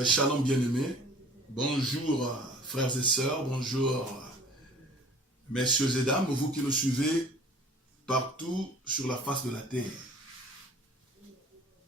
Shalom bien-aimés, bonjour frères et sœurs, bonjour messieurs et dames, vous qui nous suivez partout sur la face de la terre.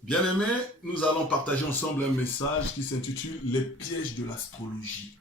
Bien-aimés, nous allons partager ensemble un message qui s'intitule « Les pièges de l'astrologie ».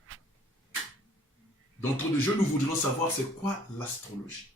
D'entre deux jeux, nous voudrions savoir c'est quoi l'astrologie.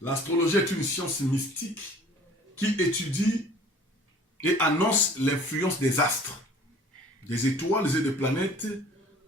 L'astrologie est une science mystique qui étudie et annonce l'influence des astres, des étoiles et des planètes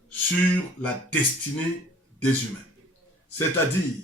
sur la destinée des humains. C'est-à-dire,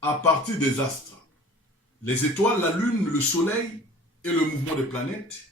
à partir des astres, les étoiles, la lune, le soleil et le mouvement des planètes,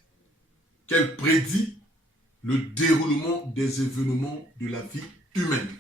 qu'elle prédit le déroulement des événements de la vie humaine.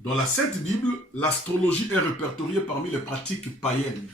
Dans la Sainte Bible, l'astrologie est répertoriée parmi les pratiques païennes.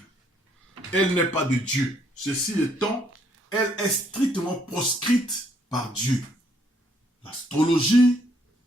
Elle n'est pas de Dieu. Ceci étant, elle est strictement proscrite par Dieu. L'astrologie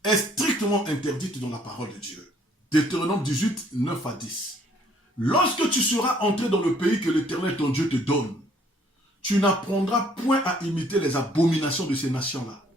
est strictement interdite dans la parole de Dieu. Deutéronome 18, 9 à 10. Lorsque tu seras entré dans le pays que l'Éternel ton Dieu te donne, tu n'apprendras point à imiter les abominations de ces nations-là.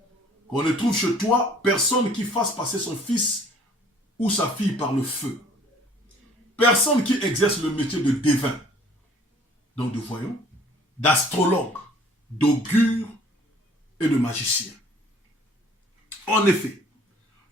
Qu'on ne trouve chez toi personne qui fasse passer son fils ou sa fille par le feu. Personne qui exerce le métier de devin, donc de voyant, d'astrologue, d'augure et de magicien. En effet,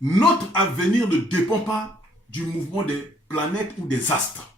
notre avenir ne dépend pas du mouvement des planètes ou des astres,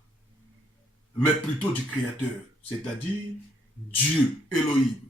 mais plutôt du Créateur, c'est-à-dire Dieu, Elohim,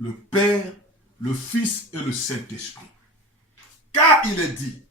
le Père, le Fils et le Saint-Esprit. Car il est dit,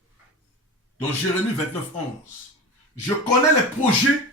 dans Jérémie 29, 11, « Je connais les projets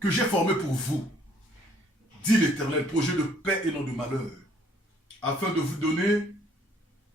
que j'ai formés pour vous, dit l'Éternel, projets de paix et non de malheur, afin de vous donner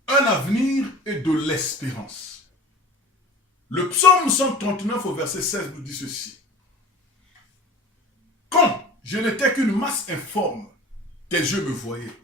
un avenir et de l'espérance. » Le psaume 139 au verset 16 nous dit ceci. « Quand je n'étais qu'une masse informe, tes yeux me voyaient,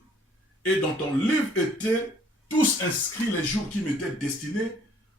et dans ton livre étaient tous inscrits les jours qui m'étaient destinés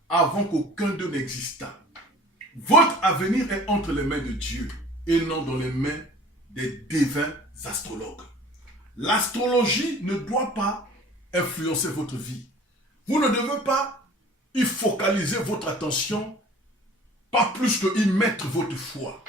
avant qu'aucun d'eux n'existât. Votre avenir est entre les mains de Dieu et non dans les mains des devins astrologues. L'astrologie ne doit pas influencer votre vie. Vous ne devez pas y focaliser votre attention, pas plus que y mettre votre foi.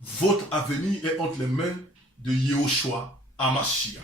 Votre avenir est entre les mains de Yehoshua Hamashiach.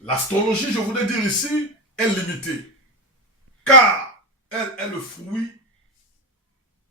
L'astrologie, je voudrais dire ici, est limitée, car elle est le fruit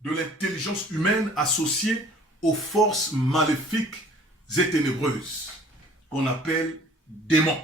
de l'intelligence humaine associée aux forces maléfiques et ténébreuses, qu'on appelle démons.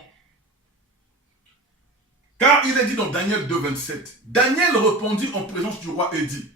Car il est dit dans Daniel 2, 27, Daniel répondit en présence du roi et dit,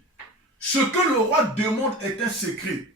ce que le roi demande est un secret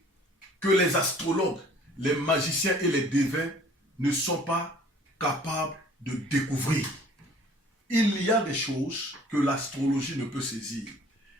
que les astrologues, les magiciens et les devins ne sont pas capables de découvrir. Il y a des choses que l'astrologie ne peut saisir.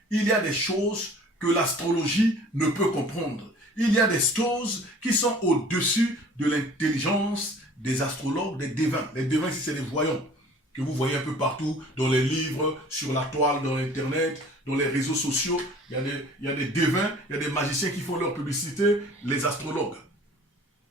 Il y a des choses que l'astrologie ne peut comprendre. Il y a des choses qui sont au-dessus de l'intelligence des astrologues, des devins. Les devins, c'est des voyants que vous voyez un peu partout, dans les livres, sur la toile, dans Internet, dans les réseaux sociaux. Il y a des devins, il y a des magiciens qui font leur publicité, les astrologues.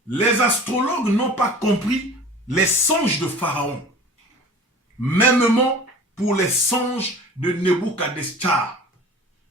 Les astrologues n'ont pas compris les songes de Pharaon. Mêmement pour les songes de Nebuchadnezzar.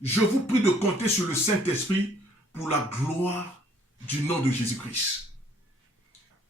Je vous prie de compter sur le Saint-Esprit pour la gloire du nom de Jésus-Christ.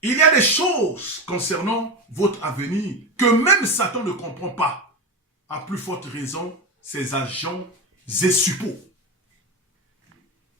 Il y a des choses concernant votre avenir que même Satan ne comprend pas. À plus forte raison, ses agents et suppôts.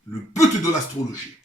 Le but de l'astrologie.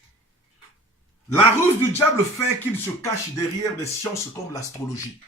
La ruse du diable fait qu'il se cache derrière des sciences comme l'astrologie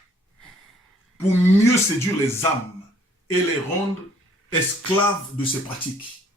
pour mieux séduire les âmes et les rendre esclaves de ses pratiques.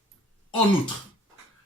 En outre,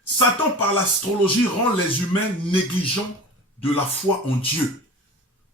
Satan par l'astrologie rend les humains négligents de la foi en Dieu.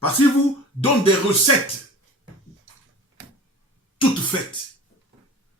Parce qu'il vous donne des recettes toutes faites.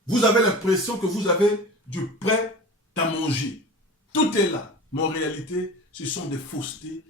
Vous avez l'impression que vous avez du prêt à manger. Tout est là. Mais en réalité, ce sont des faussetés,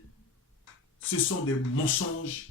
ce sont des mensonges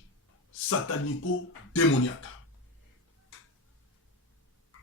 satanico-démoniaques.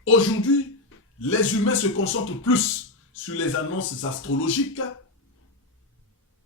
Aujourd'hui, les humains se concentrent plus sur les annonces astrologiques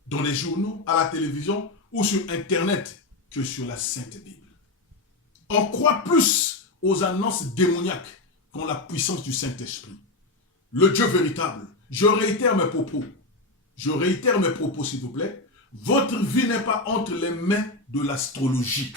dans les journaux, à la télévision ou sur Internet que sur la Sainte Bible. On croit plus aux annonces démoniaques qu'ont la puissance du Saint-Esprit. Le Dieu véritable. Je réitère mes propos. Je réitère mes propos, s'il vous plaît. Votre vie n'est pas entre les mains de l'astrologie.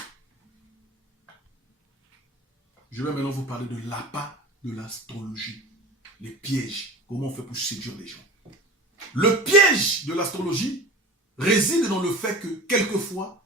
Je vais maintenant vous parler de l'appât de l'astrologie. Les pièges. Comment on fait pour séduire les gens. Le piège de l'astrologie réside dans le fait que, quelquefois,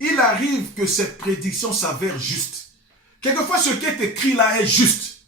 il arrive que cette prédiction s'avère juste. Quelquefois, ce qui est écrit là est juste.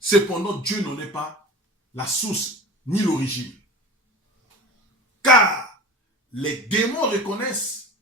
Cependant, Dieu n'en est pas la source ni l'origine. Car les démons reconnaissent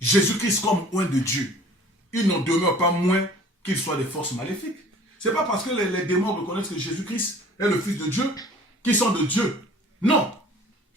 Jésus-Christ comme un de Dieu. Il n'en demeure pas moins qu'il soit des forces maléfiques. Ce n'est pas parce que les démons reconnaissent que Jésus-Christ est le Fils de Dieu qu'ils sont de Dieu. Non.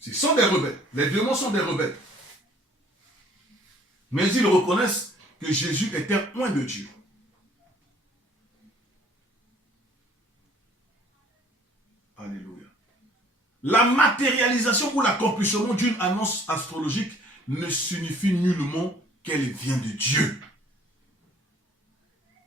Ils sont des rebelles. Les démons sont des rebelles. Mais ils reconnaissent que Jésus est un de Dieu. Alléluia. La matérialisation ou l'accomplissement d'une annonce astrologique ne signifie nullement qu'elle vient de Dieu.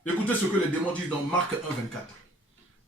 Écoutez ce que les démons disent dans Marc 1, 24.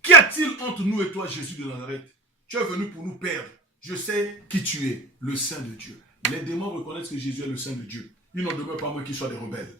Qu'y a-t-il entre nous et toi, Jésus de Nazareth? Tu es venu pour nous perdre. Je sais qui tu es, le Saint de Dieu. Les démons reconnaissent que Jésus est le Saint de Dieu. Il n'en demeure pas moins qu'ils soient des rebelles.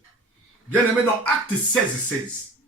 Bien aimé, dans Actes 16, 16,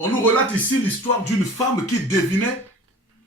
on nous relate ici l'histoire d'une femme qui devinait,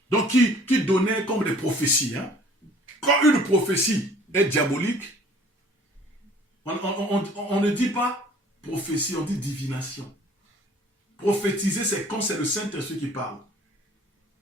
donc qui donnait comme des prophéties. Hein. Quand une prophétie est diabolique, on ne dit pas prophétie, on dit divination. Prophétiser, c'est quand c'est le Saint-Esprit qui parle.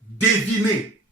Deviner,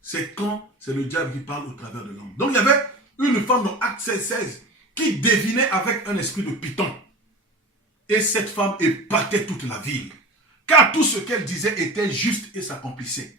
c'est quand c'est le diable qui parle au travers de l'homme. Donc il y avait une femme dans Acte 16, 16 qui devinait avec un esprit de python. Et cette femme épatait toute la ville. Car tout ce qu'elle disait était juste et s'accomplissait.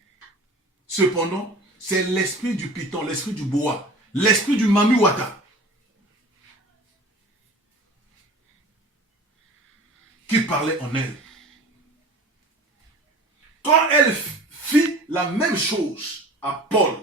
Cependant, c'est l'esprit du python, l'esprit du boa, l'esprit du mamiwata qui parlait en elle. Quand elle fit la même chose à Paul,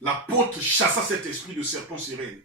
l'apôtre chassa cet esprit de serpent sirène.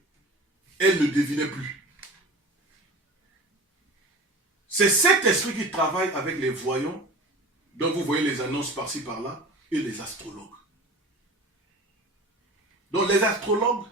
Elle ne devinait plus. C'est cet esprit qui travaille avec les voyants, dont vous voyez les annonces par-ci par-là, et les astrologues. Donc les astrologues,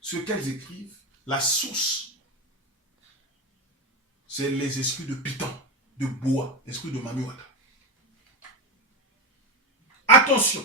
ce qu'elles écrivent, la source, c'est les esprits de python, de bois, l'esprit de Manuata. Attention,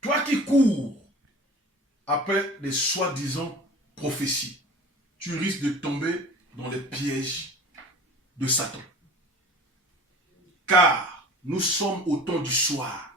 toi qui cours après des soi-disant prophéties, tu risques de tomber dans les pièges de Satan. Car nous sommes au temps du soir.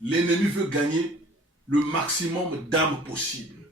L'ennemi veut gagner le maximum d'âmes possible.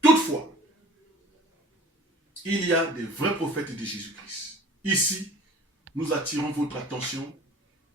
Toutefois, il y a des vrais prophètes de Jésus-Christ. Ici, nous attirons votre attention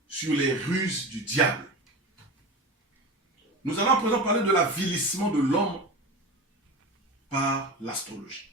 sur les ruses du diable. Nous allons à présent parler de l'avilissement de l'homme par l'astrologie.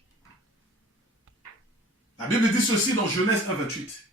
La Bible dit ceci dans Genèse 1, 28.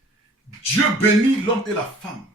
Dieu bénit l'homme et la femme.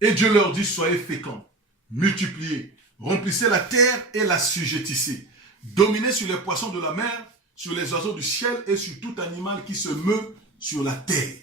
Et Dieu leur dit, soyez féconds, multipliez, remplissez la terre et la sujettissez. Dominez sur les poissons de la mer, sur les oiseaux du ciel et sur tout animal qui se meut sur la terre.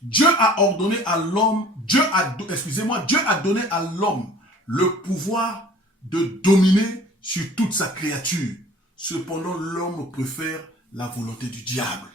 Dieu a ordonné à l'homme, Dieu a donné à l'homme le pouvoir de dominer sur toute sa créature. Cependant, l'homme préfère la volonté du diable.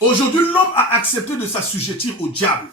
Aujourd'hui, l'homme a accepté de s'assujettir au diable,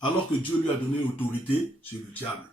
alors que Dieu lui a donné l'autorité sur le diable.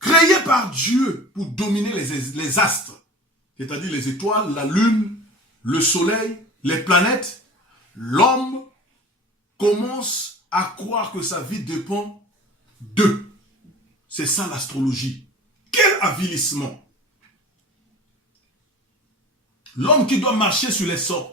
Créé par Dieu pour dominer les astres, c'est-à-dire les étoiles, la lune, le soleil, les planètes, l'homme commence à croire que sa vie dépend d'eux. C'est ça l'astrologie. Quel avilissement! L'homme qui doit marcher sur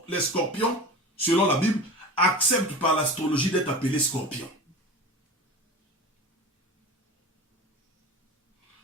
les scorpions, selon la Bible, accepte par l'astrologie d'être appelé scorpion.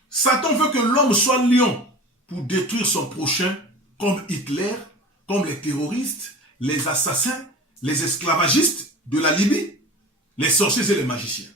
Satan veut que l'homme soit lion pour détruire son prochain, comme Hitler, comme les terroristes, les assassins, les esclavagistes de la Libye, les sorciers et les magiciens.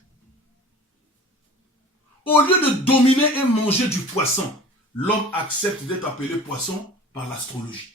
Au lieu de dominer et manger du poisson, l'homme accepte d'être appelé poisson par l'astrologie.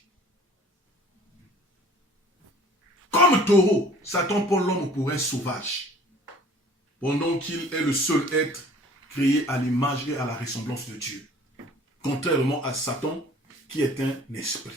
Comme taureau, Satan prend l'homme pour un sauvage, pendant qu'il est le seul être créé à l'image et à la ressemblance de Dieu, contrairement à Satan qui est un esprit.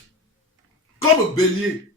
Comme bélier,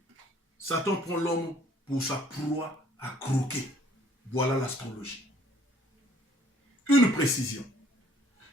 Satan prend l'homme pour sa proie à croquer. Voilà l'astrologie. Une précision.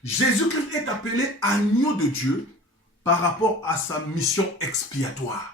Jésus-Christ est appelé agneau de Dieu par rapport à sa mission expiatoire.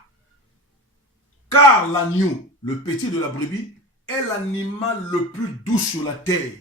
Car l'agneau, le petit de la brebis, est l'animal le plus doux sur la terre.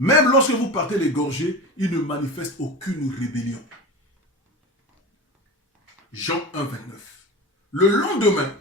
Même lorsque vous partez l'égorger, il ne manifeste aucune rébellion. Jean 1, 29. Le lendemain,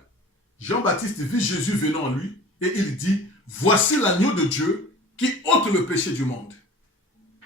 Jean-Baptiste vit Jésus venant à lui et il dit, « Voici l'agneau de Dieu qui ôte le péché du monde. »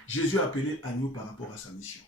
Jésus est appelé agneau par rapport à sa mission.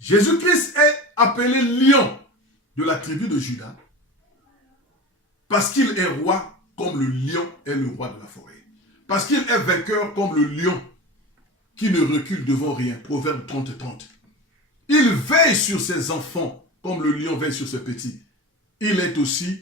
Jésus-Christ est appelé lion de la tribu de Juda parce qu'il est roi comme le lion est le roi de la forêt. Parce qu'il est vainqueur comme le lion qui ne recule devant rien. Proverbe 30, 30. Il veille sur ses enfants comme le lion veille sur ses petits. Il est aussi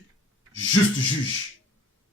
juste juge.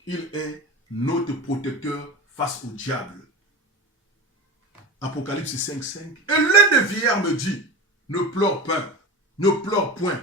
Il est notre protecteur face au diable. Apocalypse 5, 5. Et l'un des vieillards me dit, ne pleure pas, ne pleure point.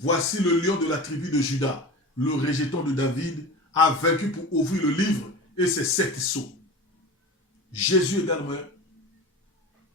Voici le lion de la tribu de Juda, le rejeton de David, a vaincu pour ouvrir le livre et ses 7 sceaux. Jésus également,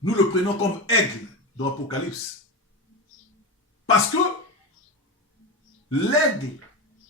nous le prenons comme aigle dans l'Apocalypse. Parce que l'aigle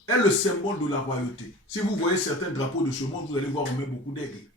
est le symbole de la royauté. Si vous voyez certains drapeaux de ce monde, vous allez voir même beaucoup d'aigles.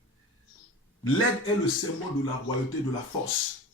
L'aigle est le symbole de la royauté, de la force.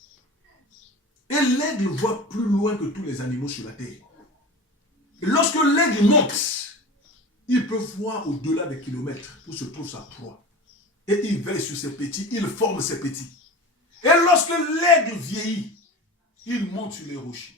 Et l'aigle voit plus loin que tous les animaux sur la terre. Et lorsque l'aigle monte, il peut voir au-delà des kilomètres où se trouve sa proie. Et il veille sur ses petits, il forme ses petits. Et lorsque l'aigle vieillit, il monte sur les rochers.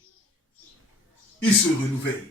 Il se renouvelle.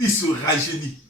Il se rajeunit.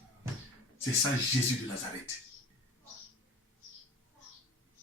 C'est ça Jésus de Nazareth.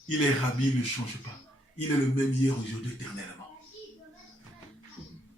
Il est ravi, il ne change pas. Il est le même hier, aujourd'hui, éternellement.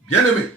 Bien-aimé,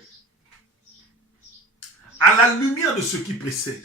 à la lumière de ce qui précède,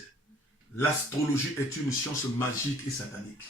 l'astrologie est une science magique et satanique.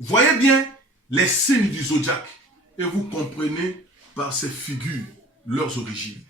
Voyez bien les signes du zodiaque et vous comprenez par ces figures leurs origines.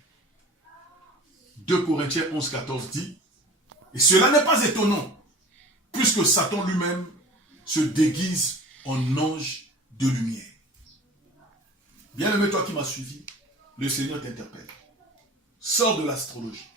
2 Corinthiens 11, 14 dit, et cela n'est pas étonnant, puisque Satan lui-même se déguise en ange de lumière. Bien-aimé, toi qui m'as suivi, le Seigneur t'interpelle. Sors de l'astrologie,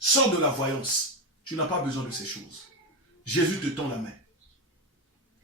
sors de la voyance. Tu n'as pas besoin de ces choses. Jésus te tend la main.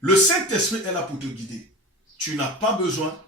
Le Saint-Esprit est là pour te guider. Tu n'as pas besoin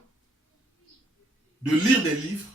de lire des livres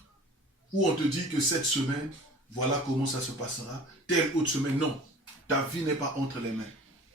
où on te dit que cette semaine, voilà comment ça se passera. Telle autre semaine, non. Ta vie n'est pas entre les mains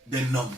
d'un homme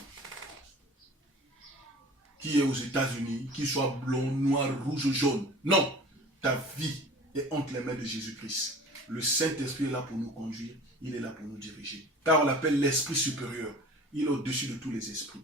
qui est aux États-Unis, qui soit blond, noir, rouge, jaune. Non. Ta vie est entre les mains de Jésus-Christ. Le Saint-Esprit est là pour nous conduire. Il est là pour nous diriger. Car on l'appelle l'esprit supérieur. Il est au-dessus de tous les esprits.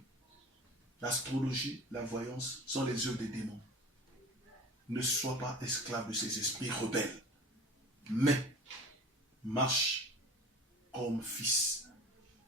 L'astrologie, la voyance sont les œuvres des démons. Ne sois pas esclave de ces esprits rebelles. Mais marche comme fils.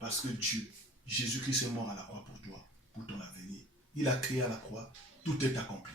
Parce que Dieu, Jésus-Christ est mort à la croix pour toi, pour ton avenir. Il a créé à la croix, tout est accompli.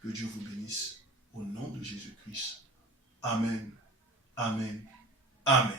Que Dieu vous bénisse au nom de Jésus-Christ. Amen. Amen. Amen.